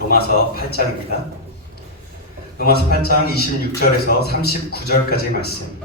로마서 8장입니다. 로마서 8장 26절에서 39절까지 말씀.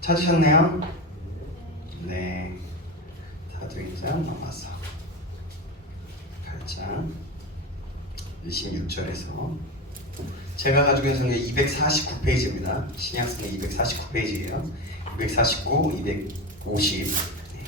찾으셨네요? 네. 사도행전 로마서 8장 26절에서 제가 가지고 있는 성경 249페이지입니다. 신약성경 249페이지예요. 249, 250. 네.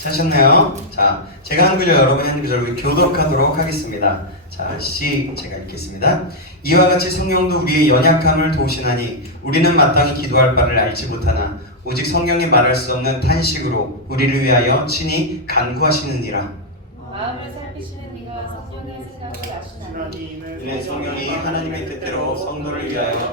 찾으셨나요? 자, 제가 한 구절, 여러분이 한 구절 우리 교독하도록 하겠습니다. 자, 제가 읽겠습니다. 이와 같이 성령도 우리의 연약함을 도우시나니 우리는 마땅히 기도할 바를 알지 못하나 오직 성령이 말할 수 없는 탄식으로 우리를 위하여 친히 간구하시느니라. 마음을 살피시는 이가 성령의 생각을 아시나니 이는 성령이 하나님의 뜻대로 성도를 위하여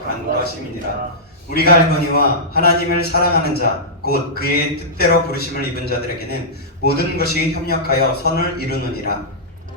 간구하심이니라. 우리가 알거니와 하나님을 사랑하는 자 곧 그의 뜻대로 부르심을 입은 자들에게는 모든 것이 협력하여 선을 이루느니라.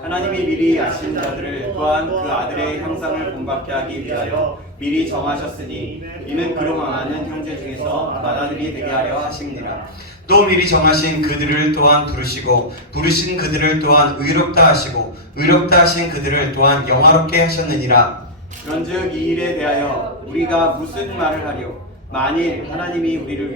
하나님이 미리 아신 자들을 또한 그 아들의 형상을 본받게 하기 위하여 미리 정하셨으니 이는 그로 망하는 형제 중에서 맏아들이 되게 하려 하심니라. 또 미리 정하신 그들을 또한 부르시고 부르신 그들을 또한 의롭다 하시고 의롭다 하신 그들을 또한 영화롭게 하셨느니라. 그런즉 이 일에 대하여 우리가 무슨 말을 하리요? 만일 하나님이 우리를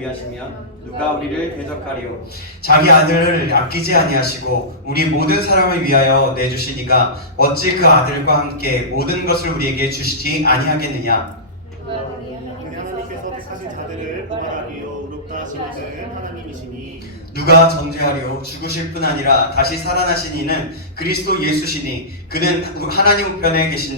위하시면 누가 우리를 대적하리요? 자기 아들을 아끼지 아니하시고 우리 모든 사람을 위하여 내주시니가 어찌 그 아들과 함께 모든 것을 우리에게 주시지 아니하겠느냐? 하나님께서 택하신 자들을 부활하리요 의롭다 하시는 분은 하나님이시니 누가 정죄하리요? 죽으실 뿐 아니라 다시 살아나신 이는 그리스도 예수시니 그는 하나님 우편에 계신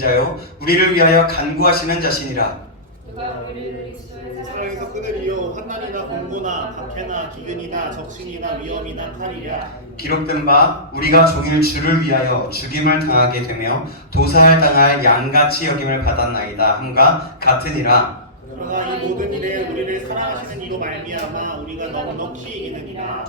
자요 우리를 위하여 간구하시는 자시니라. 누가 우리를 그리스도의 사랑에서 끊으리요 환난이나 공고나 박해나 기근이나 적신이나 위험이나 칼이랴. 기록된 바 우리가 종일 주를 위하여 죽임을 당하게 되며 도사를 당할 양같이 여김을 받았나이다 함과 같으니라. 그러나 이 모든 일에 우리를 사랑하시는 이로 말미암아 우리가 넉넉히 이기느니라.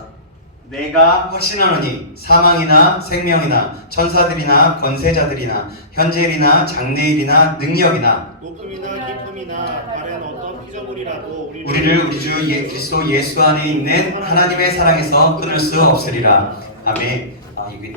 내가 확신하노니 사망이나 생명이나 천사들이나 권세자들이나 현재일이나 장래일이나 능력이나 높음이나 깊음이나 다른 어떤 피조물이라도 우리를 우리 주 그리스도 예수 안에 있는 하나님의 사랑에서 끊을 수 없으리라. 아멘. 이게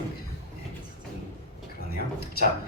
그러네요. 자,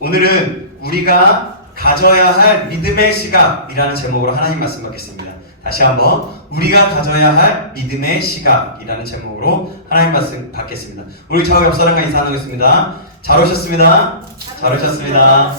오늘은 우리가 가져야 할 믿음의 시각이라는 제목으로 하나님 말씀 받겠습니다. 다시 한번 우리가 가져야 할 믿음의 시각이라는 제목으로 하나님 말씀 받겠습니다. 우리 저 옆 사람과 인사 나누겠습니다. 잘 오셨습니다. 잘 오셨습니다.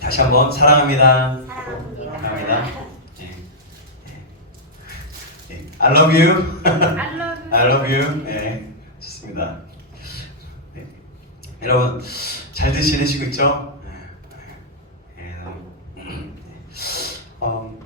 다시 한번 사랑합니다. 사랑합니다. 네. I love you. I love you. 네, 좋습니다. 네. 여러분 잘 지내시고 있죠?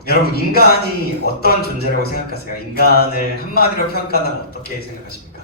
여러분 인간이 어떤 존재라고 생각하세요? 인간을 한마디로 평가한다면 어떻게 생각하십니까?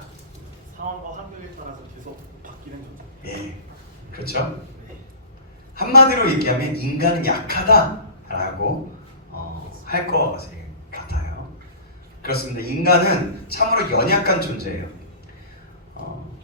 상황과 환경에 따라서 계속 바뀌는 존재. 예, 그렇죠? 한마디로 얘기하면 인간은 약하다라고 할 것 같아요. 그렇습니다. 인간은 참으로 연약한 존재예요.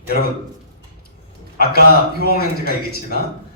여러분 아까 효범 형제가 얘기했지만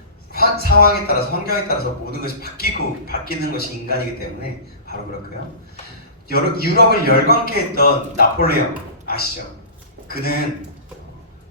상황에 따라서 환경에 따라서 모든 것이 바뀌는 것이 인간이기 때문에 바로 그렇고요. 유럽을 열광케 했던 나폴레옹 아시죠? 그는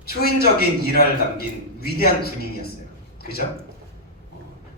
초인적인 일화를 남긴 위대한 군인이었어요. 그죠?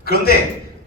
그런데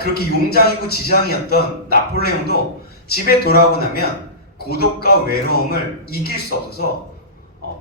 그렇게 용장이고 지장이었던 나폴레옹도 집에 돌아오고 나면 고독과 외로움을 이길 수 없어서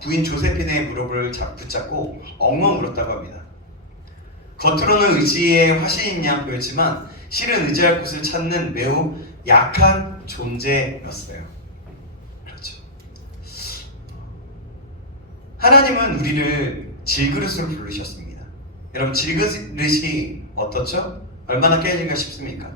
부인 조세핀의 무릎을 붙잡고 엉엉 울었다고 합니다. 겉으로는 의지의 화신인 양 보였지만 실은 의지할 곳을 찾는 매우 약한 존재였어요. 그렇죠. 하나님은 우리를 질그릇으로 부르셨습니다. 여러분 질그릇이 어떻죠? 얼마나 깨지기가 쉽습니까?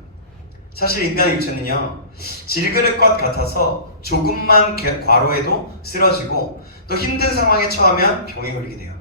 사실 인간의 육체는요 질그릇과 같아서 조금만 과로해도 쓰러지고 또 힘든 상황에 처하면 병에 걸리게 돼요.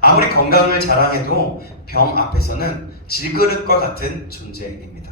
아무리 건강을 자랑해도 병 앞에서는 질그릇과 같은 존재입니다.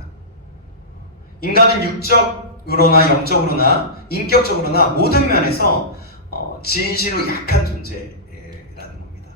인간은 육적으로나 영적으로나 인격적으로나 모든 면에서 진실로 약한 존재라는 겁니다.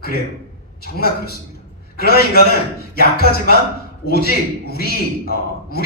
그래요. 정말 그렇습니다. 그러나 인간은 약하지만 오직 우리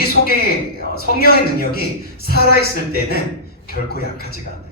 속에 성령의 능력이 살아있을 때는 결코 약하지가 않아요.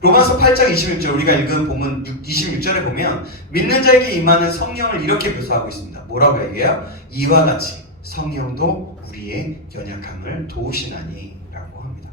로마서 8장 26절 우리가 읽은 본문 26절에 보면 믿는 자에게 임하는 성령을 이렇게 묘사하고 있습니다. 뭐라고 얘기해요? 이와 같이 성령도 우리의 연약함을 도우시나니 라고 합니다.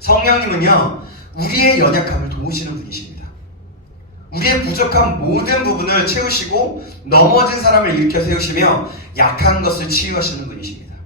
성령님은요 우리의 연약함을 도우시는 분이십니다. 우리의 부족한 모든 부분을 채우시고 넘어진 사람을 일으켜 세우시며 약한 것을 치유하시는 분이십니다.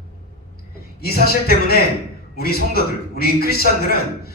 이 사실 때문에 우리 성도들, 우리 크리스찬들은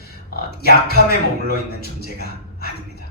약함에 머물러 있는 존재가 아닙니다.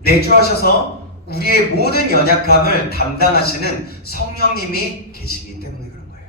내주하셔서 우리의 모든 연약함을 담당하시는 성령님이 계시기 때문에 그런 거예요.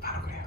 바로 그래요.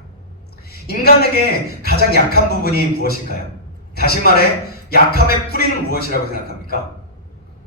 인간에게 가장 약한 부분이 무엇일까요? 다시 말해 약함의 뿌리는 무엇이라고 생각합니까?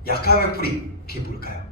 약함의 뿌리, 그게 뭘까요?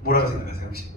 뭐라고 생각하세요 혹시?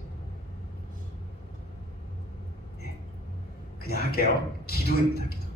그냥 할게요. 기도입니다. 기도.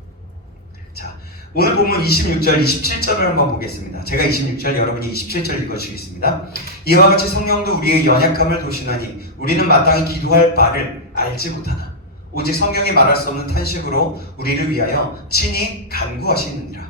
자, 오늘 본문 26절, 27절을 한번 보겠습니다. 제가 26절, 여러분이 27절 읽어주시겠습니다. 이와 같이 성령도 우리의 연약함을 도시나니 우리는 마땅히 기도할 바를 알지 못하나 오직 성령이 말할 수 없는 탄식으로 우리를 위하여 친히 간구하시느니라.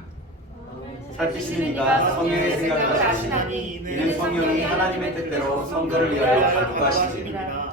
살피시는 이가 성령의 생각을 하시나니 이는 성령이 하나님의 뜻대로 성도를 위하여 간구하시느니라.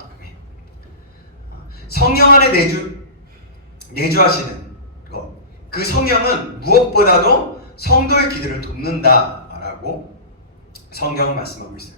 성령 안에 내주하시는 것, 그 성령은 무엇보다도 성도의 기도를 돕는다라고 성경은 말씀하고 있어요.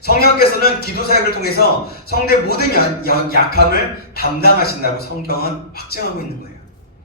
성령께서는 기도 사역을 통해서 성도의 모든 약함을 담당하신다고 성경은 확증하고 있는 거예요.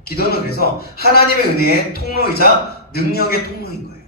기도는 그래서 하나님의 은혜의 통로이자 능력의 통로인 거예요.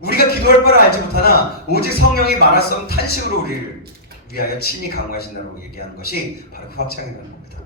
우리가 기도할 바를 알지 못하나 오직 성령이 말할 수 없는 탄식으로 우리를 위하여 친히 강구하신다고 얘기하는 것이 바로 그 확증이라는 겁니다.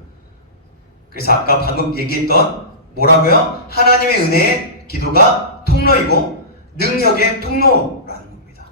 그래서 아까 방금 얘기했던 뭐라고요? 하나님의 은혜의 기도가 통로이고 능력의 통로라는 겁니다.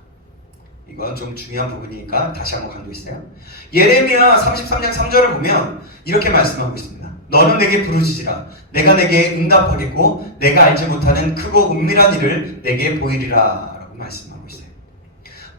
이건 좀 중요한 부분이니까 다시 한번 강조했어요. 예레미야 33장 3절을 보면 이렇게 말씀하고 있습니다. 너는 내게 부르짖으라. 내가 내게 응답하겠고 내가 알지 못하는 크고 은밀한 일을 내게 보이리라 라고 말씀하고 있어요.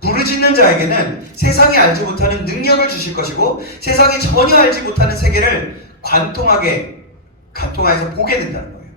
부르짖는 자에게는 세상이 알지 못하는 능력을 주실 것이고 세상이 전혀 알지 못하는 세계를 관통해서 보게 된다는 거예요.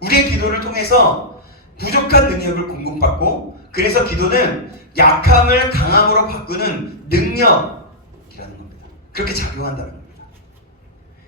우리의 기도를 통해서 부족한 능력을 공급받고 그래서 기도는 약함을 강함으로 바꾸는 능력이라는 겁니다. 그렇게 작용한다는 겁니다.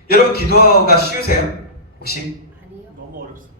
여러분 기도가 쉬우세요? 혹시? 아니요. 너무 어렵습니다.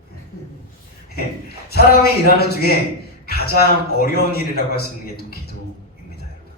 사람이 일하는 중에 가장 어려운 일이라고 할 수 있는 게 또 기도입니다. 여러분.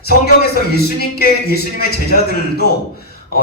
성경에서 예수님의 제자들도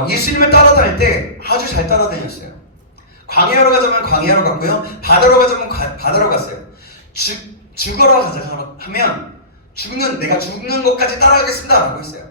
예수님을 따라다닐 때 아주 잘 따라다녔어요. 광야로 가자면 광야로 갔고요. 바다로 가자면 바다로 갔어요. 죽으러 가자 하면 내가 죽는 것까지 따라가겠습니다 라고 했어요.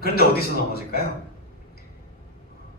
그런데 어디서 넘어질까요?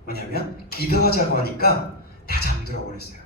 뭐냐면 기도하자고 하니까 다 잠들어 버렸어요.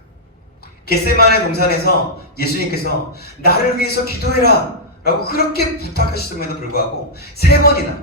겟세마네 동산에서 예수님께서 나를 위해서 기도해라 라고 그렇게 부탁하셨음에도 불구하고 세 번이나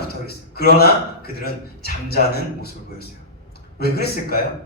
부탁을 했어요. 그러나 그들은 잠자는 모습을 보였어요. 왜 그랬을까요?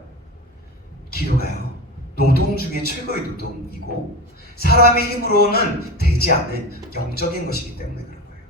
기도가요 노동 중에 최고의 노동이고 사람의 힘으로는 되지 않는 영적인 것이기 때문에 그런 거예요.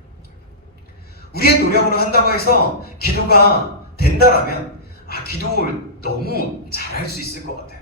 우리의 노력으로 한다고 해서 기도가 된다라면 기도를 너무 잘할 수 있을 것 같아요.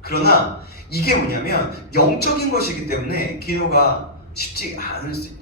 그러나 이게 뭐냐면 영적인 것이기 때문에 기도가 쉽지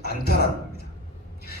않다라는 겁니다.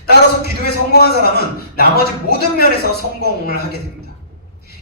따라서 기도에 성공한 사람은 나머지 모든 면에서 성공을 하게 됩니다.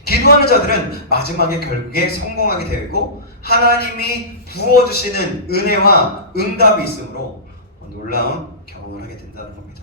기도하는 자들은 마지막에 결국에 성공하게 되고 하나님이 부어주시는 은혜와 응답이 있으므로 놀라운 경험을 하게 된다는 겁니다.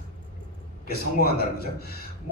그래서 성공한다는 거죠.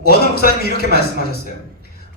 어느 목사님이 이렇게 말씀하셨어요.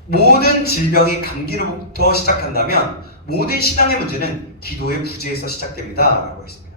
모든 질병이 감기로부터 시작한다면 모든 신앙의 문제는 기도의 부재에서 시작됩니다 라고 했습니다.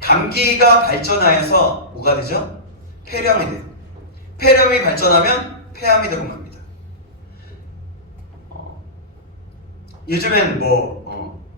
감기가 발전하여서 뭐가 되죠? 폐렴이 돼요. 폐렴이 발전하면 폐암이 되고 맙니다. 요즘엔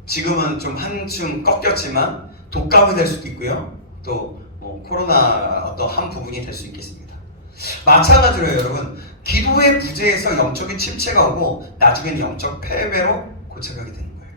지금은 좀 한층 꺾였지만 독감이 될 수도 있고요. 또 코로나 어떤 한 부분이 될 수 있겠습니다. 마찬가지로 여러분 기도의 부재에서 영적인 침체가 오고 나중엔 영적 패배로 고쳐가게 되는 거예요.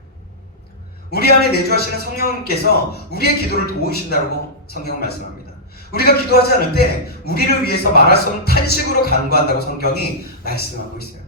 우리 안에 내주하시는 성령님께서 우리의 기도를 도우신다고 성경은 말씀합니다. 우리가 기도하지 않을 때 우리를 위해서 말할 수 없는 탄식으로 간구한다고 성경이 말씀하고 있어요.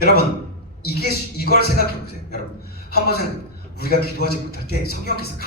여러분, 이걸 생각해 보세요. 여러분, 한번 생각해 보세요. 우리가 기도하지 못할 때 성령께서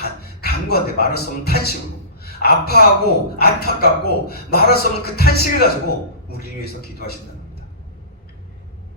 간구한데 말할 수 없는 탄식으로, 아파하고 안타깝고 말할 수 없는 그 탄식을 가지고 우리를 위해서 기도하신다는 겁니다.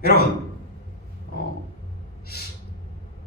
여러분,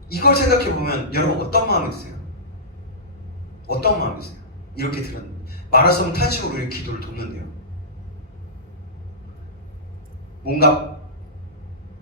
이걸 생각해 보면 여러분 어떤 마음이 드세요? 어떤 마음이 드세요? 이렇게 들었는데 말할 수 없는 탄식으로 우리 기도를 돕는데요. 뭔가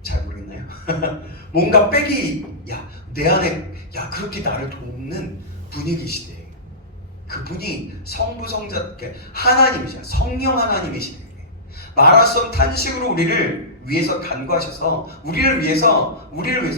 잘 모르겠나요? 뭔가 내 안에 그렇게 나를 돕는 분이시대. 그분이 성부 성자 하나님이시야. 성령 하나님이시대. 말할 수 없는 탄식으로 우리를 위해서 간구하셔서 우리를 위해서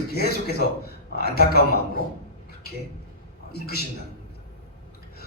계속해서 안타까운 마음으로 그렇게 이끄신다는 겁니다.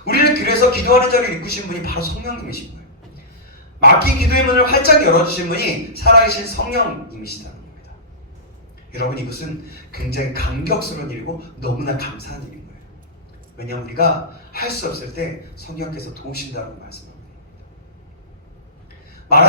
우리를 그래서 기도하는 자를 이끄신 분이 바로 성령님이신 거예요. 막힌 기도의 문을 활짝 열어주신 분이 살아계신 성령님이시다는 겁니다. 여러분, 이것은 굉장히 감격스러운 일이고 너무나 감사한 일인 거예요. 왜냐하면 우리가 할 수 없을 때 성령께서 도우신다고 말씀합니다.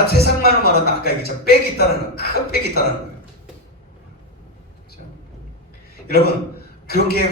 세상 말로 말하면 아까 얘기했죠. 빽이 있다는 거예요. 큰 빽이 있다는 거예요. 그렇죠? 여러분, 그렇게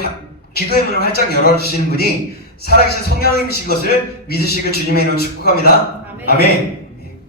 기도의 문을 활짝 열어주시는 분이 살아계신 성령님이신 것을 믿으시길 주님의 이름으로 축복합니다. 아멘. 아멘.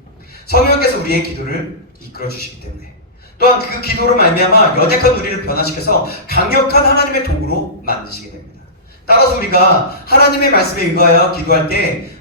성령께서 우리의 기도를 이끌어 주시기 때문에 또한 그 기도로 말미암아 연약한 우리를 변화시켜서 강력한 하나님의 도구로 만드시게 됩니다. 따라서 우리가 하나님의 말씀에 의거하여 기도할 때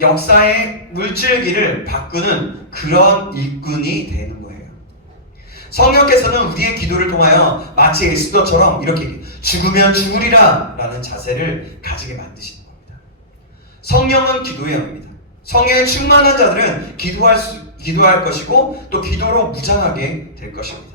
역사의 물줄기를 바꾸는 그런 일꾼이 되는 거예요. 성령께서는 우리의 기도를 통하여 마치 에스더처럼 이렇게 죽으면 죽으리라 라는 자세를 가지게 만드시는 겁니다. 성령은 기도의 영입니다. 성령에 충만한 자들은 기도할 것이고 또 기도로 무장하게 될 것입니다.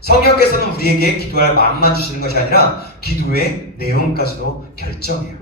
성령께서는 우리에게 기도할 마음만 주시는 것이 아니라 기도의 내용까지도 결정해요.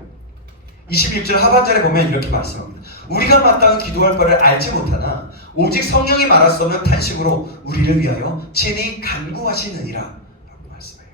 21절 하반절에 보면 이렇게 말씀합니다. 우리가 마땅히 기도할 바를 알지 못하나 오직 성령이 말할 수 없는 탄식으로 우리를 위하여 친히 간구하시느니라 라고 말씀해요.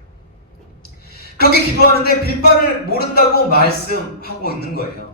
그렇게 기도하는데 빌바를 모른다고 말씀하고 있는 거예요.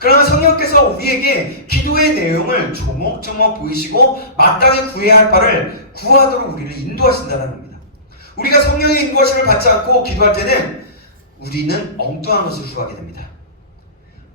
그러나 성령께서 우리에게 기도의 내용을 조목조목 보이시고 마땅히 구해야 할 바를 구하도록 우리를 인도하신다는 겁니다. 우리가 성령의 인도하심을 받지 않고 기도할 때는 우리는 엉뚱한 것을 구하게 됩니다.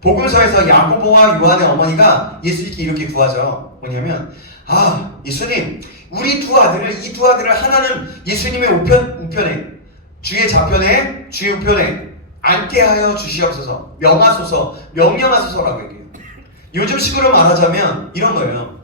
복음서에서 야고보와 요한의 어머니가 예수님께 이렇게 구하죠. 뭐냐면 예수님, 이 두 아들을 하나는 예수님의 우편에 주의 좌편에 주의 우편에 앉게 하여 주시옵소서, 명령하소서라고 얘기해요. 요즘식으로 말하자면 이런 거예요.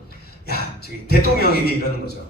대통령에게 이러는 거죠.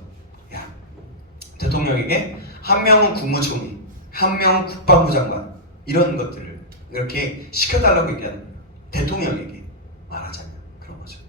대통령에게 한 명은 국무총리, 한 명은 국방부 장관, 이런 것들을 이렇게 시켜달라고 얘기하는 거예요. 대통령에게 말하자면 그런 거죠.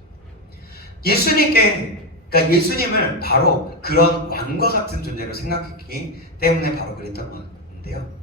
그러니까 예수님을 바로 그런 왕과 같은 존재로 생각했기 때문에 바로 그랬던 건데요.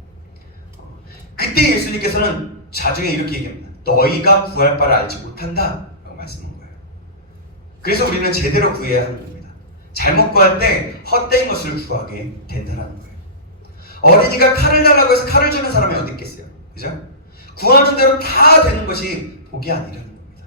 그때 예수님께서는 자중에 이렇게 얘기합니다. 너희가 구할 바를 알지 못한다 라고 말씀한 거예요. 그래서 우리는 제대로 구해야 하는 겁니다. 잘못 구할 때 헛된 것을 구하게 된다는 거예요. 어린이가 칼을 달라고 해서 칼을 주는 사람이 어디 있겠어요? 그죠? 구하는 대로 다 되는 것이 복이 아니라는 겁니다.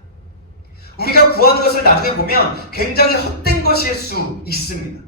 우리가 구하는 것을 나중에 보면 굉장히 헛된 것일 수 있습니다.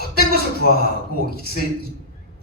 헛된 것을 구하고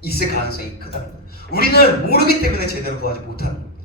있을 가능성이 크다는 거예요. 우리는 모르기 때문에 제대로 구하지 못하는 겁니다.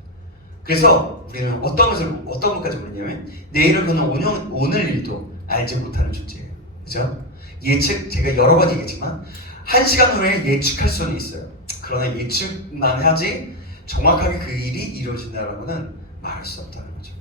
그래서 우리는 어떤 것까지 모르냐면 내일을 거는 오늘 일도 알지 못하는 존재예요. 그죠? 제가 여러 번 얘기했지만 1시간 후에 예측할 수는 있어요. 그러나 예측만 하지 정확하게 그 일이 이루어진다라고는 말할 수 없다는 거죠.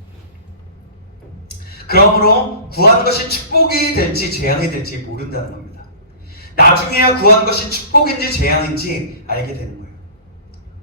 그러므로 구하는 것이 축복이 될지 재앙이 될지 모른다는 겁니다. 나중에야 구하는 것이 축복인지 재앙인지 알게 되는 거예요.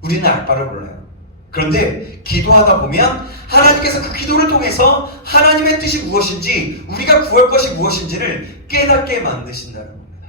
우리는 알 바를 몰라요. 그런데 기도하다 보면 하나님께서 그 기도를 통해서 하나님의 뜻이 무엇인지, 우리가 구할 것이 무엇인지를 깨닫게 만드신다는 겁니다.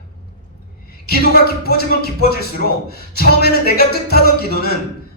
기도가 깊어지면 깊어질수록 처음에는 내가 뜻하던 기도는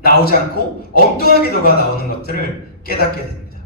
나오지 않고 엉뚱한 기도가 나오는 것들을 깨닫게 됩니다.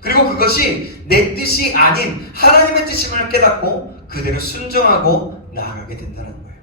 그리고 그것이 내 뜻이 아닌 하나님의 뜻임을 깨닫고 그대로 순종하고 나아가게 된다는 거예요.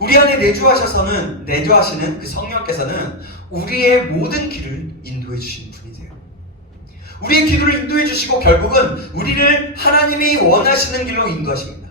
우리 안에 내주하시는 그 성령께서는 우리의 모든 길을 인도해 주시는 분이세요. 우리의 길을 인도해 주시고 결국은 우리를 하나님이 원하시는 길로 인도하십니다.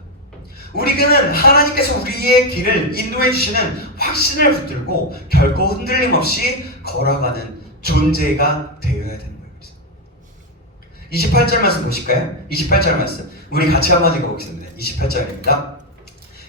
우리는 하나님께서 우리의 길을 인도해 주시는 확신을 붙들고 결코 흔들림 없이 걸어가는 존재가 되어야 되는 거예요. 28절 말씀 보실까요? 28절 말씀 우리 같이 한번 읽어보겠습니다. 28절입니다.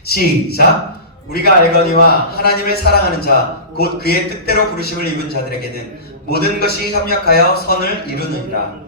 시작. 우리가 알거니와 하나님을 사랑하는 자 곧 그의 뜻대로 부르심을 입은 자들에게는 모든 것이 협력하여 선을 이루느니라.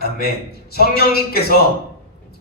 아멘. 성령님께서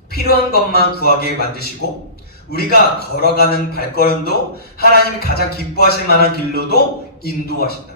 필요한 것만 구하게 만드시고 우리가 걸어가는 발걸음도 하나님이 가장 기뻐하실 만한 길로도 인도하신다.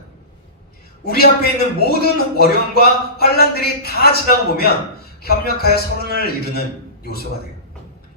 우리 앞에 있는 모든 어려움과 환난들이 다 지나고 보면 협력하여 선을 이루는 요소가 돼요.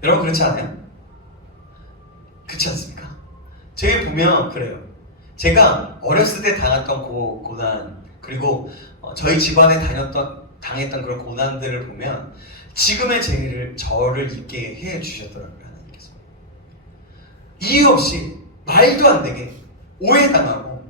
여러분 그렇지 않아요? 그렇지 않습니까? 제가 보면 그래요. 제가 어렸을 때 당했던 고난 그리고 저희 집안에 당했던 그런 고난들을 보면 지금의 저를 있게 해 주셨더라고요. 하나님께서 이유 없이 말도 안 되게 오해당하고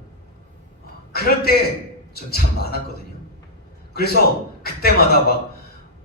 그럴 때 전 참 많았거든요. 그래서 그때마다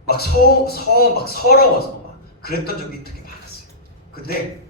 막 서러워서 막 그랬던 적이 되게 많았어요. 근데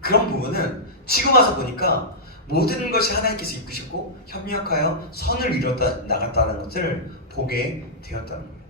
그런 부분은 지금 와서 보니까 모든 것이 하나님께서 이끄셨고 협력하여 선을 나갔다는 것을 보게 되었다는 겁니다.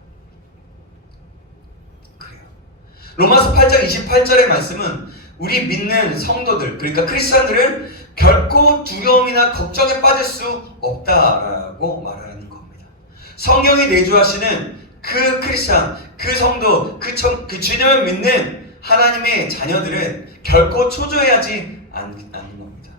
그래요. 로마서 8장 28절의 말씀은 우리 믿는 성도들 그러니까 크리스찬들은 결코 두려움이나 걱정에 빠질 수 없다라고 말하는 겁니다. 성령이 내주하시는 그 크리스찬, 그 성도, 그 주님을 믿는 하나님의 자녀들은 결코 초조해하지 않는 겁니다.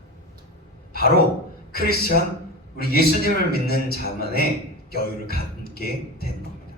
바로 크리스찬, 우리 예수님을 믿는 자만의 여유를 갖게 되는 겁니다.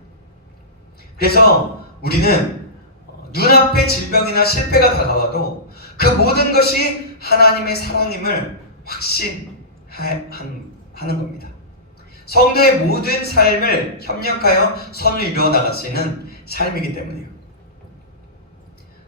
그래서 우리는 눈앞에 질병이나 실패가 다가와도 그 모든 것이 하나님의 사랑임을 확신하는 겁니다. 성도의 모든 삶을 협력하여 선을 이루어 나가시는 삶이기 때문에요.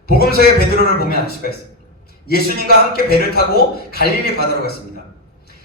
복음서의 베드로를 보면 알 수가 있습니다. 예수님과 함께 배를 타고 갈릴리 바다로 갔습니다.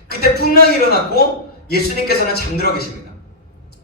그때 풍랑이 일어났고 예수님께서는 잠들어 계십니다.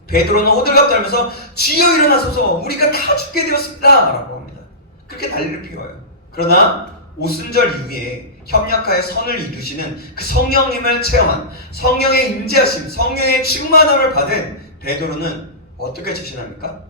베드로는 호들갑 떨면서 주여 일어나소서 우리가 다 죽게 되었습니다 라고 합니다. 그렇게 난리를 피워요. 그러나 오순절 이후에 협력하여 선을 이루시는 그 성령님을 체험한 성령의 임재하심, 성령의 충만함을 받은 베드로는 어떻게 자신합니까?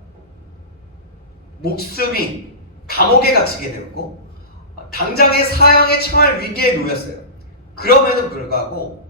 목숨이 감옥에 갇히게 되었고 당장의 사형에 처할 위기에 놓였어요. 그럼에도 불구하고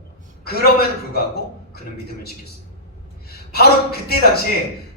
그는 믿음을 지켰어요. 바로 그때 당시에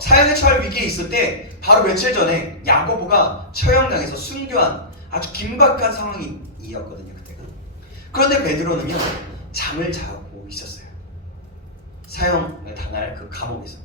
사형에 처할 위기에 있을 때 바로 며칠 전에 야고보가 처형당해서 순교한 아주 긴박한 상황이었거든요. 그때가. 그런데 베드로는요 잠을 자고 있었어요. 사형을 당할 그 감옥에서.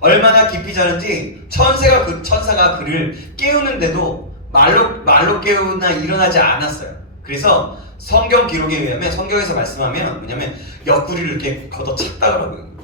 얼마나 깊이 자는지 천사가 그를 깨우는데도 말로 깨우나 일어나지 않았어요. 그래서 성경 기록에 의하면 성경에서 말씀하면 뭐냐면 옆구리를 이렇게 걷어찼다고 합니다.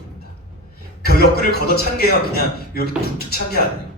그 옆구리를 걷어찬 게요 그냥 이렇게 툭툭 찬 게 아니에요.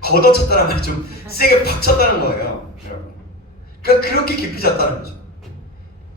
걷어찼다는 말이 좀 세게 팍 쳤다는 거예요. 그러니까 그렇게 깊이 잤다는 거죠.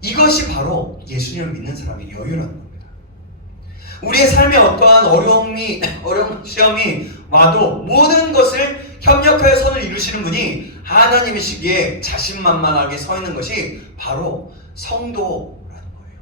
이것이 바로 예수님을 믿는 사람의 여유라는 겁니다. 우리의 삶에 어떠한 어려운 시험이 와도 모든 것을 협력하여 선을 이루시는 분이 하나님이시기에 자신만만하게 서 있는 것이 바로 성도라는 거예요.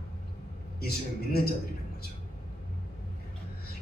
예수님을 믿는 자들이라는 거죠.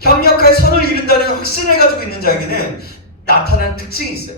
협력하여 선을 이룬다는 확신을 가지고 있는 자에게는 나타나는 특징이 있어요.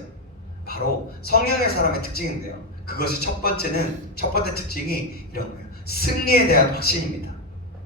바로 성령의 사람의 특징인데요. 그것이 첫 번째 특징이 이런 거예요. 승리에 대한 확신입니다.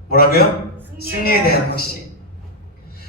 뭐라고요? 승리에 대한 확신.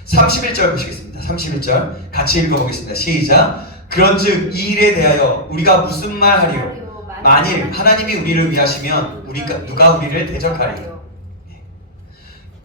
31절 보시겠습니다. 31절 같이 읽어보겠습니다. 시작. 그런즉 이 일에 대하여 우리가 무슨 말 하리요? 만일 하나님이 우리를 위하시면 누가 우리를 대적하리요?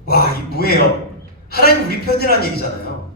와, 이 뭐예요? 하나님 우리 편이라는 얘기잖아요.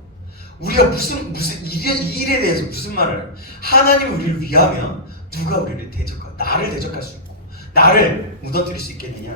우리가 이 일에 대해서 무슨 말을 해요? 하나님이 우리를 위하면 누가 우리를 나를 대적할 수 있고 나를 무너뜨릴 수 있겠느냐?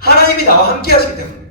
하나님이 나와 함께 하시기 때문에.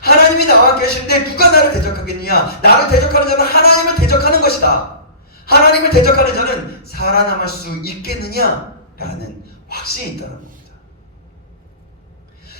하나님이 나와 함께 하시는데 누가 나를 대적하겠느냐? 나를 대적하는 자는 하나님을 대적하는 것이다. 하나님을 대적하는 자는 살아남을 수 있겠느냐? 라는 확신이 있다는 겁니다.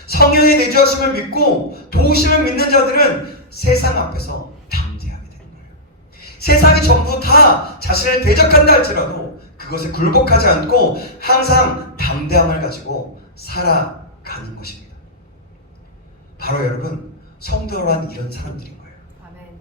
성령의 내주하심을 믿고 도우심을 믿는 자들은 세상 앞에서 담대하게 되는 거예요. 세상이 전부 다 자신을 대적한다 할지라도 그것에 굴복하지 않고 항상 담대함을 가지고 살아가는 것입니다. 바로 여러분, 성도란 이런 사람들인 거예요. 아멘.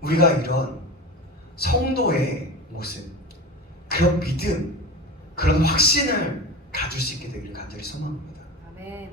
우리가 이런 성도의 모습, 그런 믿음, 그런 확신을 가질 수 있게 되기를 간절히 소망합니다. 아멘.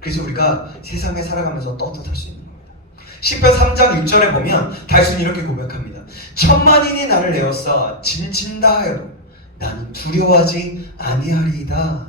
그래서 우리가 세상에 살아가면서 떳떳할 수 있는 겁니다. 시편 3장 6절에 보면 다윗은 이렇게 고백합니다. 천만인이 나를 에워싸 진친다 하여도 나는 두려워하지 아니하리이다.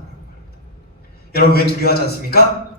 여러분, 왜 두려워하지 않습니까?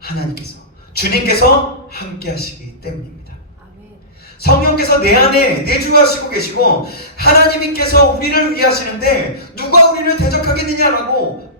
하나님께서, 주님께서 함께 하시기 때문입니다. 아멘. 성령께서 내 안에 내주하시고 계시고 하나님께서 우리를 위하시는데 누가 우리를 대적하겠느냐라고는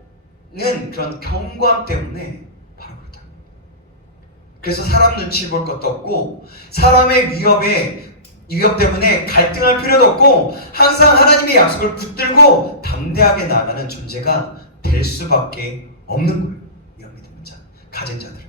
그런 경고함 때문에 바로 그렇다. 그래서 사람 눈치 볼 것도 없고 사람의 위협 때문에 갈등할 필요도 없고 항상 하나님의 약속을 붙들고 담대하게 나아가는 존재가 될 수밖에 없는 거예요. 이런 믿음을 가진 자들은.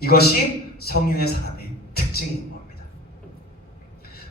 이것이 성령의 사람의 특징인 겁니다.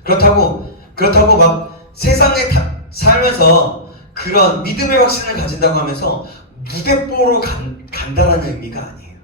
그렇다고 막 세상에 살면서 그런 믿음의 확신을 가진다고 하면서 무대뽀로 간다라는 의미가 아니에요.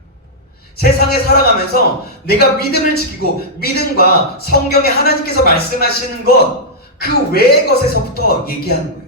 세상에 살아가면서 내가 믿음을 지키고 믿음과 성경에 하나님께서 말씀하시는 것, 그 외의 것에서부터 얘기하는 거예요.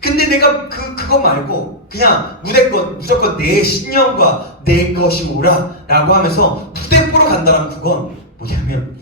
근데 내가 그거 말고 그냥 무조건 내 신념과 내 것이 옳아 라고 하면서 무대뽀로 간다면 그건 뭐냐면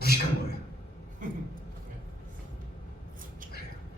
무식한 거예요.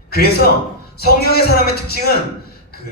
그래서 성령의 사람의 특징은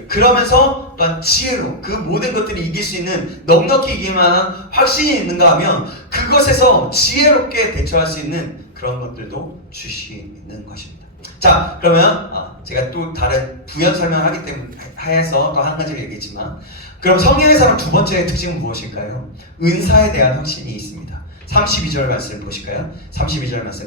그러면서 또한 지혜로 그 모든 것들을 이길 수 있는, 넉넉히 이길 만한 확신이 있는가 하면 그것에서 지혜롭게 대처할 수 있는 그런 것들도 주시는 것입니다. 자, 그러면 제가 또 다른 부연 설명을 하기 때문에 해서 또 한 가지를 얘기했지만, 그럼 성령의 사람 두 번째 특징은 무엇일까요? 은사에 대한 확신이 있습니다. 32절 말씀 보실까요? 32절 말씀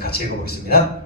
같이 읽어보겠습니다.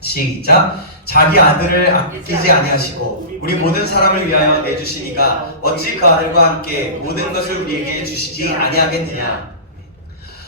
시작. 자기 아들을 아끼지 아니하시고 우리 모든 사람을 위하여 내주시니가 어찌 그 아들과 함께 모든 것을 우리에게 주시지 아니하겠느냐.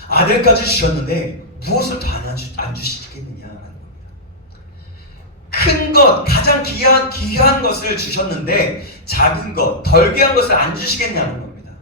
아들까지 주셨는데 무엇을 더 안 주시겠느냐라는 겁니다. 큰 것, 가장 귀한 것을 주셨는데 작은 것, 덜 귀한 것을 안 주시겠냐는 겁니다.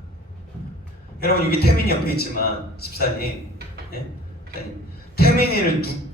여러분, 여기 태민이 옆에 있지만 집사님, 네?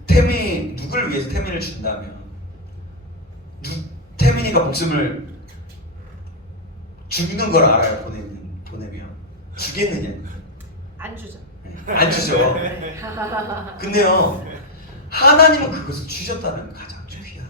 태민이 누구를 위해서 태민을 준다면 태민이가 목숨을 죽는 걸 알아요. 보내면 주겠느냐? 안 주죠. 안 주죠. 근데요, 하나님은 그것을 주셨다는 게 가장 귀한.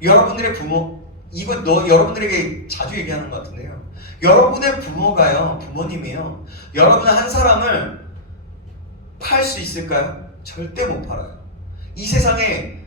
여러분들의 부모, 이건 여러분들에게 자주 얘기하는 것 같은데요, 여러분의 부모님이요, 여러분은 한 사람을 팔 수 있을까요? 절대 못 팔아요. 이 세상에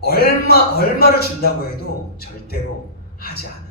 얼마를 준다고 해도 절대로 하지 않아요.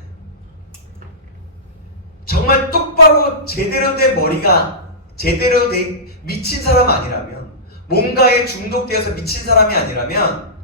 정말 똑바로 제대로 된 머리가 제대로 된 미친 사람 아니라면, 뭔가에 중독되어서 미친 사람이 아니라면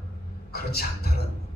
그렇지 않다는 겁니다.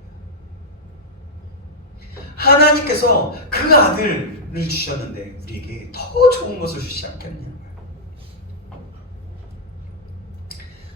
하나님께서 그 아들을 주셨는데 우리에게 더 좋은 것을 주시지 않겠느냐.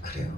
그래요.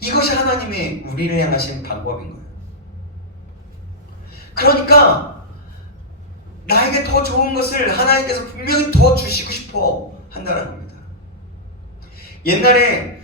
이것이 하나님의 우리를 향하신 방법인 거예요. 그러니까 나에게 더 좋은 것을 하나님께서 분명히 더 주시고 싶어 한다는 겁니다. 옛날에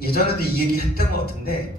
예전에도 이 얘기 했던 것 같은데,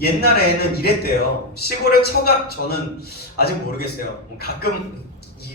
옛날에는 이랬대요. 시골의 처갓, 저는 아직 모르겠어요. 가끔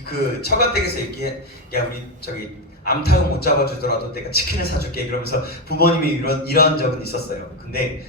그 처갓댁에서 얘기해, 야 우리 저기 암탉은 못 잡아주더라도 내가 치킨을 사줄게 이러면서 부모님이 이런 적은 있었어요. 근데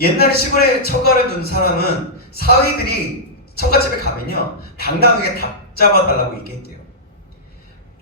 옛날에 시골에 처가를 둔 사람은 사위들이 처갓집에 가면요 당당하게 닭 잡아달라고 얘기했대요.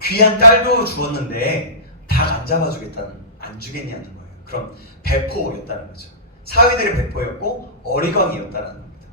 귀한 딸도 주었는데 닭 안 잡아주겠다는, 안 주겠냐는 거예요. 그럼 배포였다는 거죠. 사위들의 배포였고 어리광이었다는 겁니다.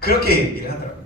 그렇게 얘기를 하더라고요.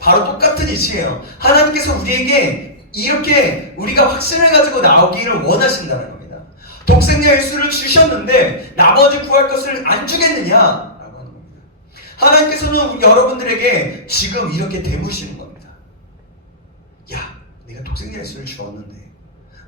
바로 똑같은 이치예요. 하나님께서 우리에게 이렇게 우리가 확신을 가지고 나오기를 원하신다는 겁니다. 독생자 예수를 주셨는데 나머지 구할 것을 안 주겠느냐라고 하는 겁니다. 하나님께서는 여러분들에게 지금 이렇게 대물시는 겁니다. 야, 내가 독생 예수를 주었는데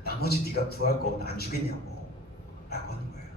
나머지 네가 구할 건 안 주겠냐고 라고 하는 거예요.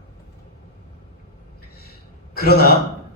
그러나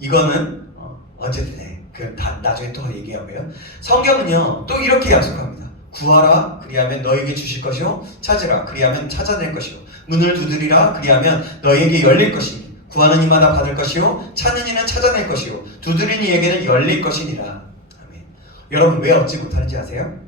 이거는 어쨌든 다 나중에 또 얘기하고요. 성경은요 또 이렇게 약속합니다. 구하라 그리하면 너에게 주실 것이요, 찾으라 그리하면 찾아낼 것이요, 문을 두드리라 그리하면 너에게 열릴 것이니 구하는 이마다 받을 것이요, 찾는 이는 찾아낼 것이요, 두드리는 이에게는 열릴 것이니라. 아멘. 여러분 왜 얻지 못하는지 아세요?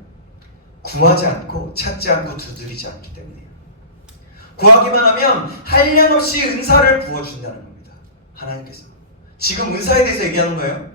구하지 않고 찾지 않고 두드리지 않기 때문이에요. 구하기만 하면 한량없이 은사를 부어준다는 겁니다. 하나님께서 지금 은사에 대해서 얘기하는 거예요.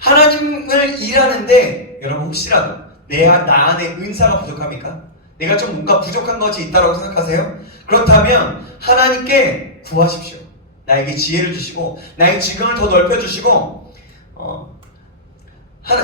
하나님을 일하는데 여러분 혹시라도 나 안에 은사가 부족합니까? 내가 좀 뭔가 부족한 것이 있다고 생각하세요? 그렇다면 하나님께 구하십시오. 나에게 지혜를 주시고 나의 지경을 더 넓혀주시고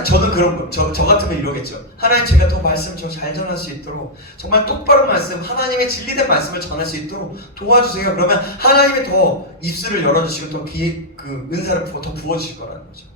저는 그런 거, 저 같으면 이러겠죠. 하나님 제가 더 말씀 좀 잘 전할 수 있도록 정말 똑바른 말씀, 하나님의 진리된 말씀을 전할 수 있도록 도와주세요. 그러면 하나님이 더 입술을 열어주시고 더 그 은사를 더 부어주실 거라는 거죠.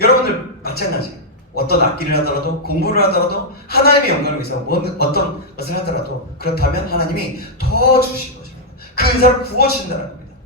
여러분들 마찬가지. 어떤 악기를 하더라도 공부를 하더라도 하나님의 영광을 위해서 어떤 것을 하더라도 그렇다면 하나님이 더 주실 것입니다. 그 은사를 부어주신다는 겁니다.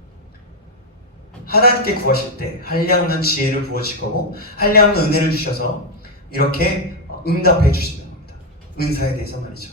하나님께 구하실 때 한량없는 지혜를 부어주실 거고 한량없는 은혜를 주셔서 이렇게 응답해 주신다는 겁니다. 은사에 대해서 말이죠.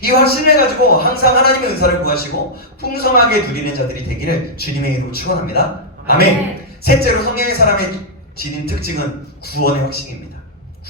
이 확신을 가지고 항상 하나님의 은사를 구하시고 풍성하게 누리는 자들이 되기를 주님의 이름으로 축원합니다. 아멘. 셋째로 성령의 사람의 지닌 특징은 구원의 확신입니다.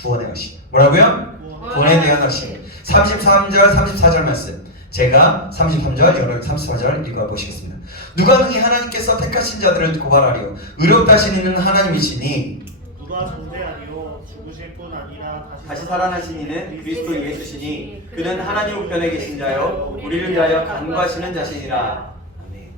구원의 확신. 뭐라고요? 구원에 대한 확신. 33절 34절 말씀 제가 33절 여러분 34절 읽어보시겠습니다. 누가 능히 하나님께서 택하신 자들을 고발하리요 의롭다 하신 이는 하나님이시니 누가 존재하리요 죽으실 뿐 아니라 다시 살아나신 이는 그리스도 예수시니 그는 하나님 우편에 계신 자요 우리를 위하여 간구하시는 자신이라. 아멘.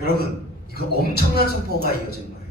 여러분 이거 엄청난 선포가 이어진 거예요.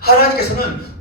하나님께서는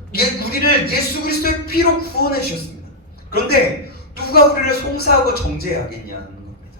우리를 예수 그리스도의 피로 구원해 주셨습니다. 그런데 누가 우리를 송사하고 정죄하겠냐는 겁니다.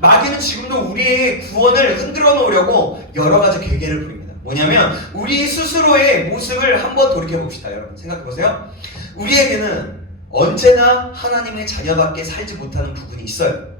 마귀는 지금도 우리의 구원을 흔들어 놓으려고 여러 가지 계계를 부립니다. 뭐냐면 우리 스스로의 모습을 한번 돌이켜 봅시다. 여러분 생각해 보세요. 우리에게는 언제나 하나님의 자녀답게 살지 못하는 부분이 있어요.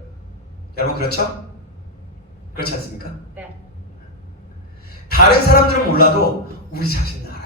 여러분 그렇죠? 그렇지 않습니까? 네. 다른 사람들은 몰라도 우리 자신은 알아요.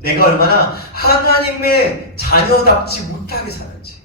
내가 얼마나 하나님의 자녀답지 못하게 사는지.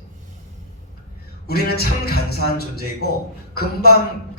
우리는 참 간사한 존재이고 금방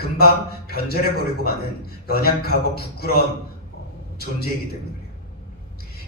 변절해버리고 마는 연약하고 부끄러운 존재이기 때문에 그래요.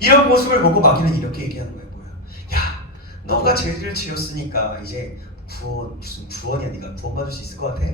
이런 모습을 보고 마귀는 이렇게 얘기하는 거예요. 뭐야? 야, 너가 죄를 지었으니까 이제 무슨 구원이야? 네가 구원받을 수 있을 것 같아?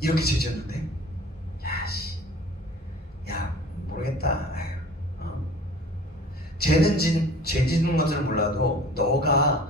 이렇게 죄 지었는데? 야, 모르겠다. 죄 짓는 것을 몰라도 너가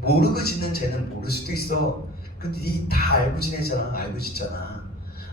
모르고 짓는 죄는 모를 수도 있어. 근데 니 다 알고 지내잖아. 알고 짓잖아.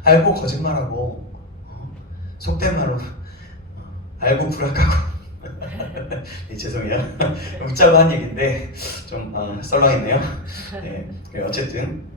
알고 거짓말하고 속된 말로 알고 불악하고 네, 죄송해요. 웃자고 한 얘기인데 좀 썰렁했네요. 네, 어쨌든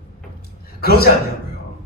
그러지 않냐고요.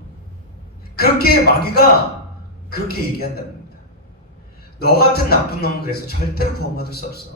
그렇게 마귀가 그렇게 얘기한다는 겁니다. 너 같은 나쁜 놈은 그래서 절대로 구원받을 수 없어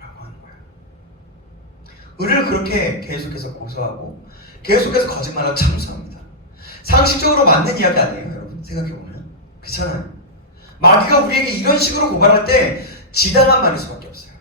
라고 하는 거예요. 의를 그렇게 계속해서 고소하고 계속해서 거짓말하고 참수합니다. 상식적으로 맞는 이야기 아니에요 여러분? 생각해보면 그렇잖아요. 마귀가 우리에게 이런 식으로 고발할 때 지당한 말일 수밖에 없어요.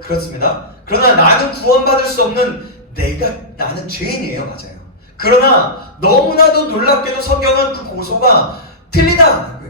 그렇습니다. 그러나 나는 구원받을 수 없는 나는 죄인이에요. 맞아요. 그러나 너무나도 놀랍게도 성경은 그 고소가 틀리다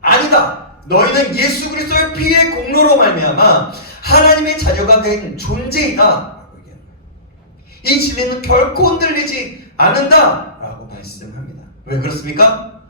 아니다. 너희는 예수 그리스도의 피의 공로로 말미암아 하나님의 자녀가 된 존재이다 라고 얘기합니다. 이 진리는 결코 흔들리지 않는다 라고 말씀합니다. 왜 그렇습니까?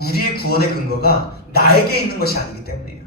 우리의 구원의 근거가 나에게 있는 것이 아니기 때문이에요.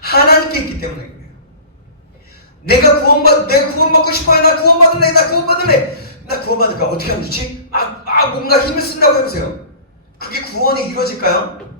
하나님께 있기 때문에 그래요. 내가 구원받고 싶어요. 나 구원받을래. 나 구원받을까? 어떻게 하면 좋지? 뭔가 힘을 쓴다고 해보세요. 그게 구원이 이루어질까요?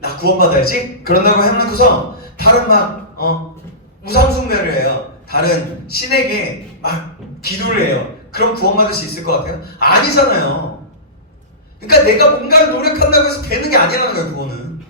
나 구원받아야지? 그런다고 해놓고서 다른 우상숭배를 해요. 다른 신에게 막 기도를 해요. 그럼 구원받을 수 있을 것 같아요? 아니잖아요. 그러니까 내가 뭔가를 노력한다고 해서 되는 게 아니라는 거예요. 구원은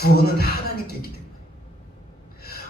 구원은 하나님께 있기 때문에.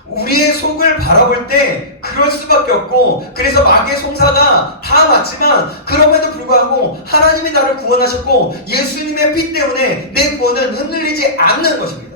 우리의 속을 바라볼 때 그럴 수밖에 없고, 그래서 마귀의 송사가 다 맞지만 그럼에도 불구하고 하나님이 나를 구원하셨고 예수님의 피 때문에 내 구원은 흔들리지 않는 것입니다.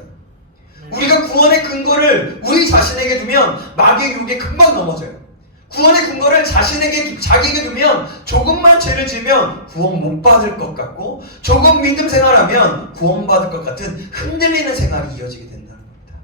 우리가 구원의 근거를 우리 자신에게 두면 마귀의 유혹에 금방 넘어져요. 구원의 근거를 자기에게 두면 조금만 죄를 지으면 구원 못 받을 것 같고, 조금 믿음 생활하면 구원받을 것 같은 흔들리는 생활이 이어지게 된다는 겁니다.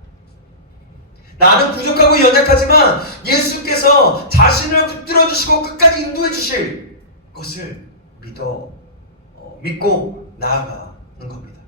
나는 부족하고 연약하지만 예수께서 자신을 붙들어 주시고 끝까지 인도해 주실 것을 믿고 나아가는 겁니다.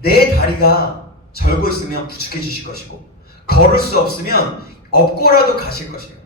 내 다리가 절고 있으면 부축해 주실 것이고, 걸을 수 없으면 업고라도 가실 것이에요.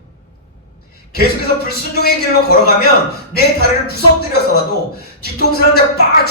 계속해서 불순종의 길로 걸어가면 내 다리를 부서뜨려서라도, 뒤통수를 한 대 빡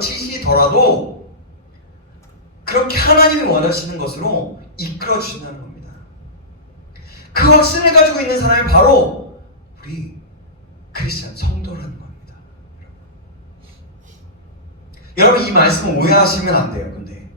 치시더라도 그렇게 하나님이 원하시는 것으로 이끌어 주신다는 겁니다. 그 확신을 가지고 있는 사람이 바로 우리 크리스찬 성도라는 겁니다. 여러분, 이 말씀을 오해하시면 안 돼요. 근데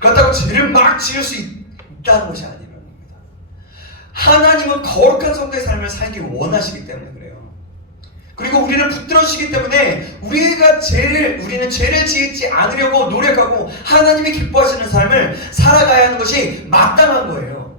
그렇다고 죄를 막 지을 수 있다는 것이 아니라는 겁니다. 하나님은 거룩한 성도의 삶을 살기 원하시기 때문에 그래요. 그리고 우리를 붙들어 주시기 때문에 우리는 죄를 지지 않으려고 노력하고 하나님이 기뻐하시는 삶을 살아가야 하는 것이 마땅한 거예요.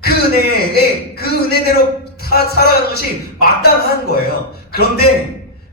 그 은혜대로 살아가는 것이 마땅한 거예요.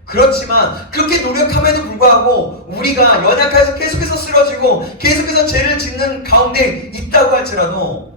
그렇지만 그렇게 노력함에도 불구하고 우리가 연약해서 계속해서 쓰러지고 계속해서 죄를 짓는 가운데 있다고 할지라도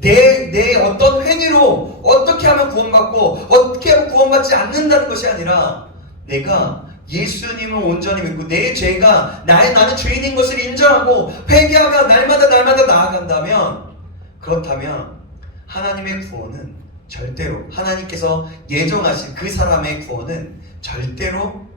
내 어떤 행위로 어떻게 하면 구원받고 어떻게 하면 구원받지 않는다는 것이 아니라, 내가 예수님을 온전히 믿고 내 죄가 나는 죄인인 것을 인정하고 회개하며 날마다 나아간다면, 그렇다면 하나님의 구원은 절대로, 하나님께서 예정하신 그 사람의 구원은 절대로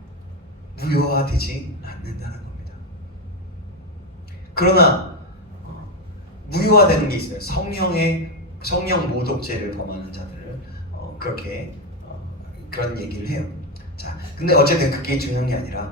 무효화되지 않는다는 겁니다. 그러나 무효화되는 게 있어요. 성령 모독죄를 범하는 자들을 그런 얘기를 해요. 자, 근데 어쨌든 그게 중요한 게 아니라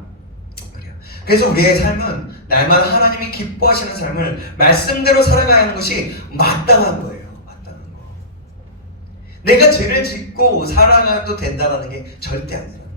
그래요. 그래서 우리의 삶은 날마다 하나님이 기뻐하시는 삶을 말씀대로 살아가야 하는 것이 마땅한 거예요. 마땅한 거. 내가 죄를 짓고 살아가도 된다라는 게 절대 아니라는 겁니다.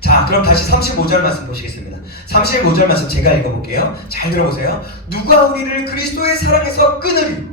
자, 그럼 다시 35절 말씀 보시겠습니다. 35절 말씀 제가 읽어볼게요. 잘 들어보세요. 누가 우리를 그리스도의 사랑에서 끊으리요?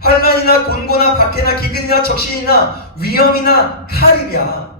환난이나 곤고나 박해나 기근이나 적신이나 위험이나 칼이랴.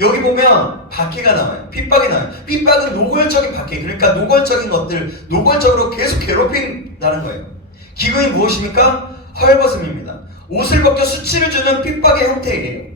여기 보면 박해가 나와요. 핍박이 나와요. 핍박은 노골적인 박해, 그러니까 노골적인 것들, 노골적으로 계속 괴롭힌다는 거예요. 기근이 무엇입니까? 헐벗음입니다. 옷을 벗겨 수치를 주는 핍박의 형태예요.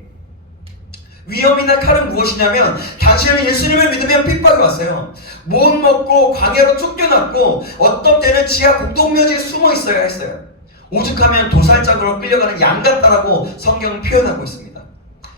위험이나 칼은 무엇이냐면, 당신은 예수님을 믿으면 핍박이 왔어요. 못 먹고 광야로 쫓겨났고 어떤 때는 지하 공동묘지에 숨어 있어야 했어요. 오죽하면 도살장으로 끌려가는 양 같다라고 성경은 표현하고 있습니다.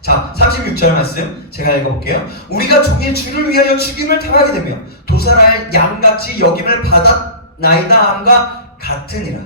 자, 36절 말씀 제가 읽어볼게요. 우리가 종일 주를 위하여 죽임을 당하게 되며 도살할 양같이 여김을 받았나이다 함과 같으니라.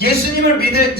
예수님을 믿을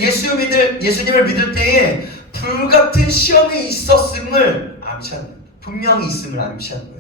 때에 불같은 시험이 있었음을 암시하는 겁니다. 분명히 있음을 암시하는 거예요.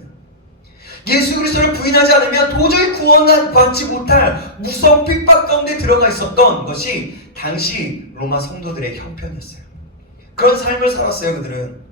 예수 그리스도를 부인하지 않으면 도저히 구원받지 못할 무서운 핍박 가운데 들어가 있었던 것이 당시 로마 성도들의 형편이었어요. 그런 삶을 살았어요. 그들은.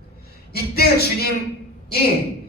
이때 주님이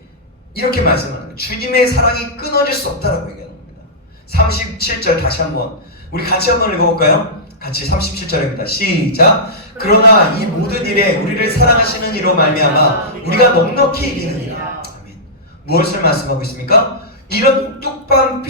이렇게 말씀하는 거예요. 주님의 사랑이 끊어질 수 없다라고 얘기하는 겁니다. 37절 다시 한번 우리 같이 한번 읽어볼까요? 같이 37절입니다. 시작. 그러나 이 모든 일에 우리를 사랑하시는 이로 말미암아 우리가 넉넉히 이기느니라. 아멘. 무엇을 말씀하고 있습니까? 이런 혹독한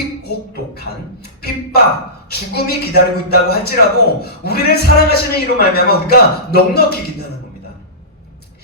핍박, 죽음이 기다리고 있다고 할지라도 우리를 사랑하시는 이로 말미암아 우리가 넉넉히 이긴다는 겁니다.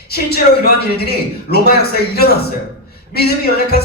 실제로 이러한 일들이 로마 역사에 일어났어요. 믿음이 연약한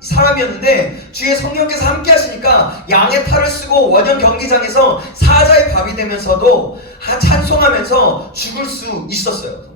사람이었는데 주의 성령께서 함께 하시니까 양의 탈을 쓰고 원형 경기장에서 사자의 밥이 되면서도 찬송하면서 죽을 수 있었어요.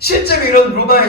실제로 이런 로마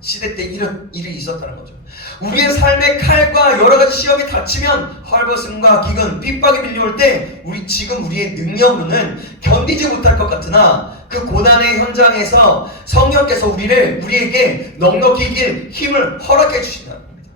시대 때 이런 일이 있었다는 거죠. 우리의 삶의 칼과 여러 가지 시험이 닥치면 헐벗음과 기근, 핍박이 밀려올 때 우리의 능력으로는 견디지 못할 것 같으나 그 고난의 현장에서 성령께서 우리에게 넉넉히 이길 힘을 허락해 주신다는 겁니다.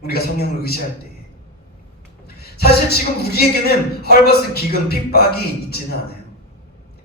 우리가 성령을 의지할 때 사실 지금 우리에게는 헐벗은 기근, 핍박이 있지는 않아요.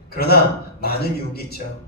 그러나 많은 유혹이 있죠.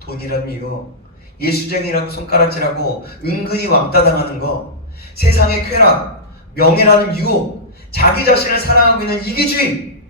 돈이라는 유혹, 예수쟁이라고 손가락질하고 은근히 왕따 당하는 거, 세상의 쾌락, 명예라는 유혹, 자기 자신을 사랑하고 있는 이기주의,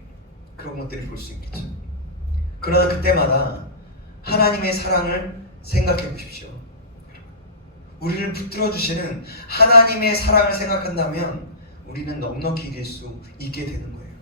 그런 것들이 볼 수 있겠죠. 그러나 그때마다 하나님의 사랑을 생각해 보십시오. 우리를 붙들어 주시는 하나님의 사랑을 생각한다면 우리는 넉넉히 이길 수 있게 되는 거예요.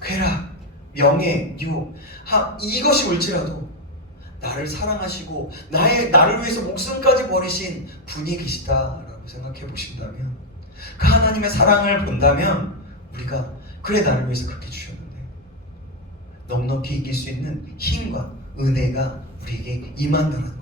쾌락, 명예, 유혹, 이것이 올지라도 나를 사랑하시고 나를 위해서 목숨까지 버리신 분이 계시다라고 생각해 보신다면, 그 하나님의 사랑을 본다면 우리가 그래 나를 위해서 그렇게 주셨는데 넉넉히 이길 수 있는 힘과 은혜가 우리에게 임한다는 겁니다.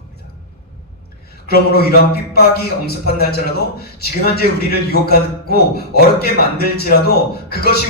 그러므로 이러한 핍박이 엄습한다 할지라도, 지금 현재 우리를 유혹하고 어렵게 만들지라도 그것이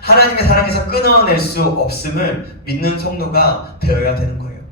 하나님의 사랑에서 끊어낼 수 없음을 믿는 성도가 되어야 되는 거예요.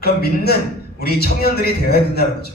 그럼 믿는 우리 청년들이 되어야 된다는 거죠.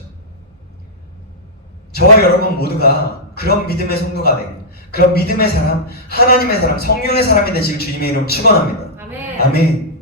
저와 여러분 모두가 그런 믿음의 성도가 되고, 그런 믿음의 사람, 하나님의 사람, 성령의 사람이 되시길 주님의 이름으로 축원합니다. 아멘. 아멘.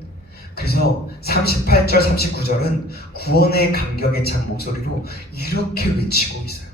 그래서 38절, 39절은 구원의 감격에 찬 목소리로 이렇게 외치고 있어요.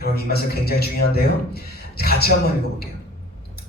여러분, 이 말씀 굉장히 중요한데요. 같이 한번 읽어볼게요.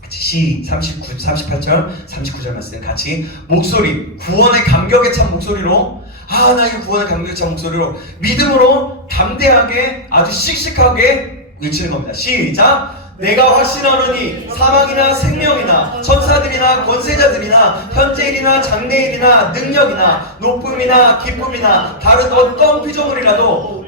같이 38절, 39절 말씀 같이 목소리, 구원의 감격에 찬 목소리로, 나의 구원의 감격에 찬 목소리로 믿음으로 담대하게 아주 씩씩하게 외치는 겁니다. 시작! 내가 확신하노니 사망이나 생명이나 천사들이나 권세자들이나 현재일이나 장래일이나 능력이나 높음이나 기쁨이나 다른 어떤 피조물이라도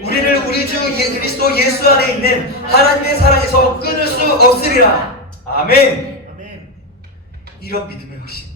우리를 우리 주 그리스도 예수 안에 있는 하나님의 사랑에서 끊을 수 없으리라. 아멘. 아멘. 이런 믿음의 확신.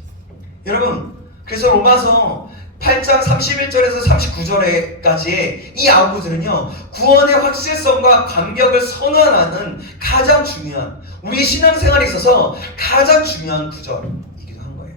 여러분, 그래서 로마서 8장 31절에서 39절까지의 이 아우구들은요, 구원의 확실성과 감격을 선언하는 가장 중요한, 우리 신앙생활에 있어서 가장 중요한 구절이기도 한 거예요.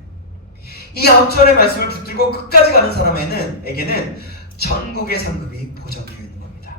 이 9절의 말씀을 붙들고 끝까지 가는 사람에게는 천국의 상급이 보장되어 있는 겁니다.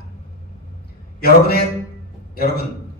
여러분,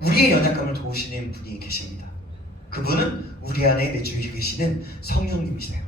우리의 연약함을 도우시는 분이 계십니다. 그분은 우리 안에 내주에 계시는 성령님이세요.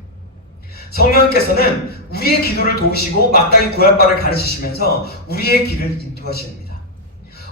성령님께서는 우리의 기도를 도우시고 마땅히 구할 바를 가르치시면서 우리의 길을 인도하십니다.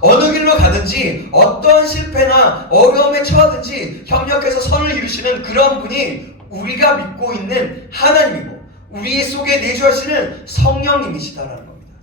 어느 길로 가든지 어떠한 실패나 어려움에 처하든지 협력해서 선을 이루시는 그런 분이 우리가 믿고 있는 하나님이고 우리 속에 내주하시는 성령님이시다라는 겁니다.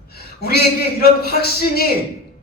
우리에게 이런 확신이,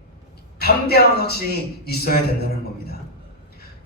담대한 확신이 있어야 된다는 겁니다.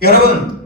여러분,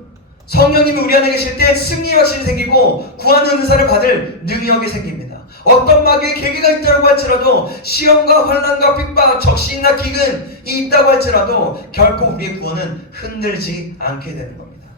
성령님이 우리 안에 계실 때 승리의 확신이 생기고 구하는 은사를 받을 능력이 생깁니다. 어떤 마귀의 계기가 있다고 할지라도, 시험과 환난과 핍박, 적신이나 기근이 있다고 할지라도 결코 우리의 구원은 흔들지 않게 되는 겁니다.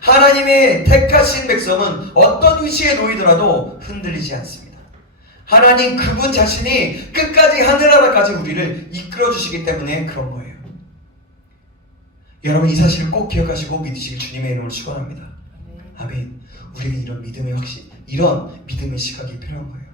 하나님의 택하신 백성은 어떤 위치에 놓이더라도 흔들리지 않습니다. 하나님 그분 자신이 끝까지 하늘나라까지 우리를 이끌어 주시기 때문에 그런 거예요. 여러분, 이 사실을 꼭 기억하시고 믿으시길 주님의 이름으로 축원합니다. 아멘. 우리에게 이런 믿음의 확신, 이런 믿음의 시각이 필요한 거예요.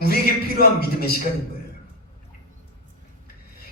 우리에게 필요한 믿음의 시각인 거예요.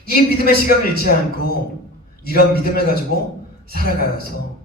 이 믿음의 시각을 잃지 않고 이런 믿음을 가지고 살아가서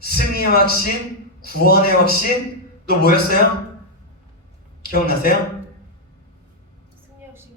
승리의 확신, 구원의 확신, 또 뭐였어요? 기억나세요? 승리 확신,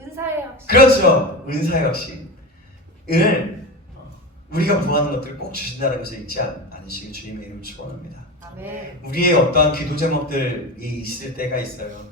은사의 확신. 그렇죠. 은사의 확신을 우리가 구하는 것들을 꼭 주신다는 것을 잊지 않으시길 주님의 이름을 축원합니다. 아멘. 우리의 어떠한 기도 제목들이 있을 때가 있어요.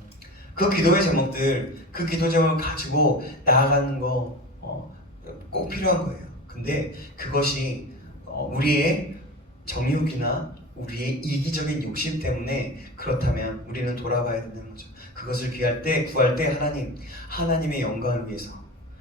그 기도의 제목들, 그 기도 제목을 가지고 나아가는 거 꼭 필요한 거예요. 근데 그것이 우리의 정욕이나 우리의 이기적인 욕심 때문에 그렇다면 우리는 돌아봐야 된다는 거죠. 그것을 구할 때 하나님의 영광을 위해서,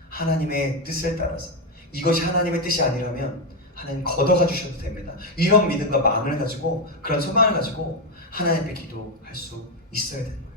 하나님의 뜻을 따라서, 이것이 하나님의 뜻이 아니라면 하나님 걷어가 주셔도 됩니다. 이런 믿음과 마음을 가지고, 그런 소망을 가지고 하나님께 기도할 수 있어야 되는 거예요.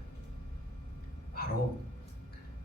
바로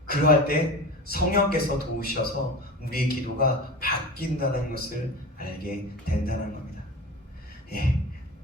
그러할 때 성령께서 도우셔서 우리의 기도가 바뀐다는 것을 알게 된다는 겁니다.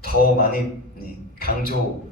더 많이 강조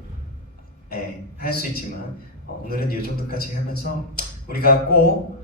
할 수 있지만 오늘은 이 정도까지 하면서 우리가 꼭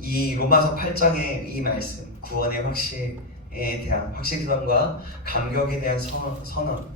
이 로마서 8장의 이 말씀, 구원의 확신에 대한 확실성과 감격에 대한 선언,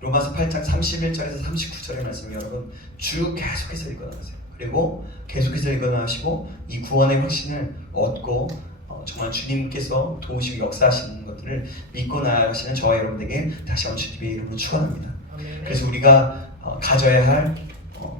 로마서 8장 31절에서 39절의 말씀 여러분 쭉 계속해서 읽어나가세요. 그리고 계속해서 읽어나가시고 이 구원의 확신을 얻고 정말 주님께서 도우시고 역사하시는 것들을 믿고 나아가시는 저와 여러분에게 다시 한번 주님의 이름으로 축원합니다. 그래서 우리가 가져야 할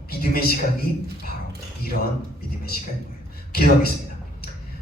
믿음의 시각이 바로 이런 믿음의 시각인 거예요. 기도하겠습니다.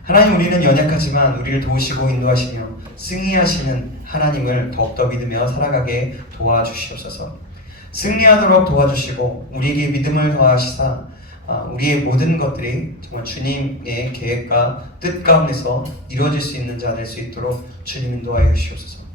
하나님, 우리는 연약하지만 우리를 도우시고 인도하시며 승리하시는 하나님을 더욱더 믿으며 살아가게 도와주시옵소서. 승리하도록 도와주시고 우리에게 믿음을 더하시사 우리의 모든 것들이 정말 주님의 계획과 뜻 가운데서 이루어질 수 있는 자 될 수 있도록 주님 인도하여 주시옵소서.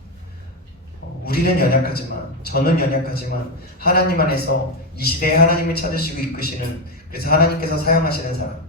우리는 연약하지만, 저는 연약하지만 하나님 안에서 이 시대에 하나님을 찾으시고 이끄시는, 그래서 하나님께서 사용하시는 사람,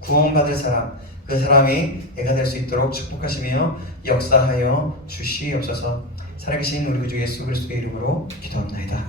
구원받을 사람, 그 사람이 내가 될 수 있도록 축복하시며 역사하여 주시옵소서. 살아계신 우리 구주 예수 그리스도의 이름으로 기도합나이다.